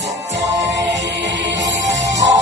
สุขใจขอ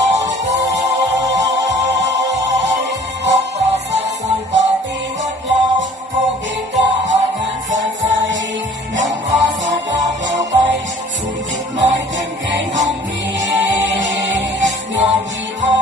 รักประชาชนปฏิวัติเราผู้กิจการงานสร้างใจนำพาสตาเราไปสู่จุดหมายเข้มแข็งของมียอมมีพอ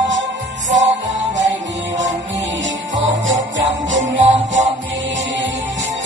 สร้างอะไรในวันนี้ขอจดจำคุณงามความดี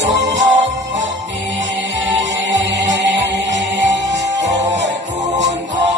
จงรักภักดีเถิดคุณพอ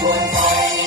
ควรไป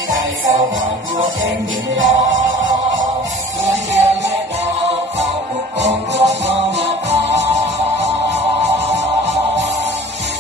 ในสว่างทั่วแผ่นดินลาวเหมือนเดือนและดาวเข้าปกครองทั่วท้องนาภา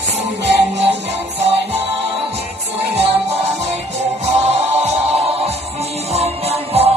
สุ่มแดงเงินอย่างสายน้ำสวยงามกว่าไม้ภูผามีพันธุ์ดังดา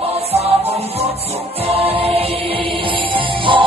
ภาษาบนทุกสุขใจขอ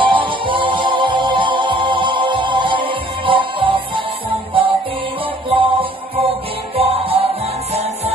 รักประชาชนปฏิวัติเราผู้กิจการงานสร้างใจ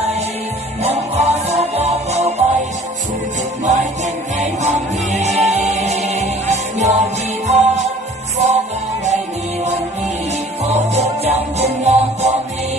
นำพาสตาเราไปสู่จุดหมายเข้มแข็งของมียอมมีพอสร้างอะไรในวันนี้ขอจดจำคุณงามความดี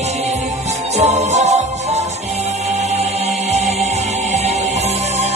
จงรักภักดี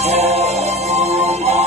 เถิดคุณพอ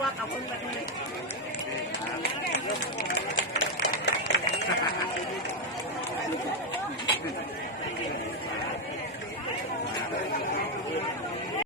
ว่าเอาคนแบบนี้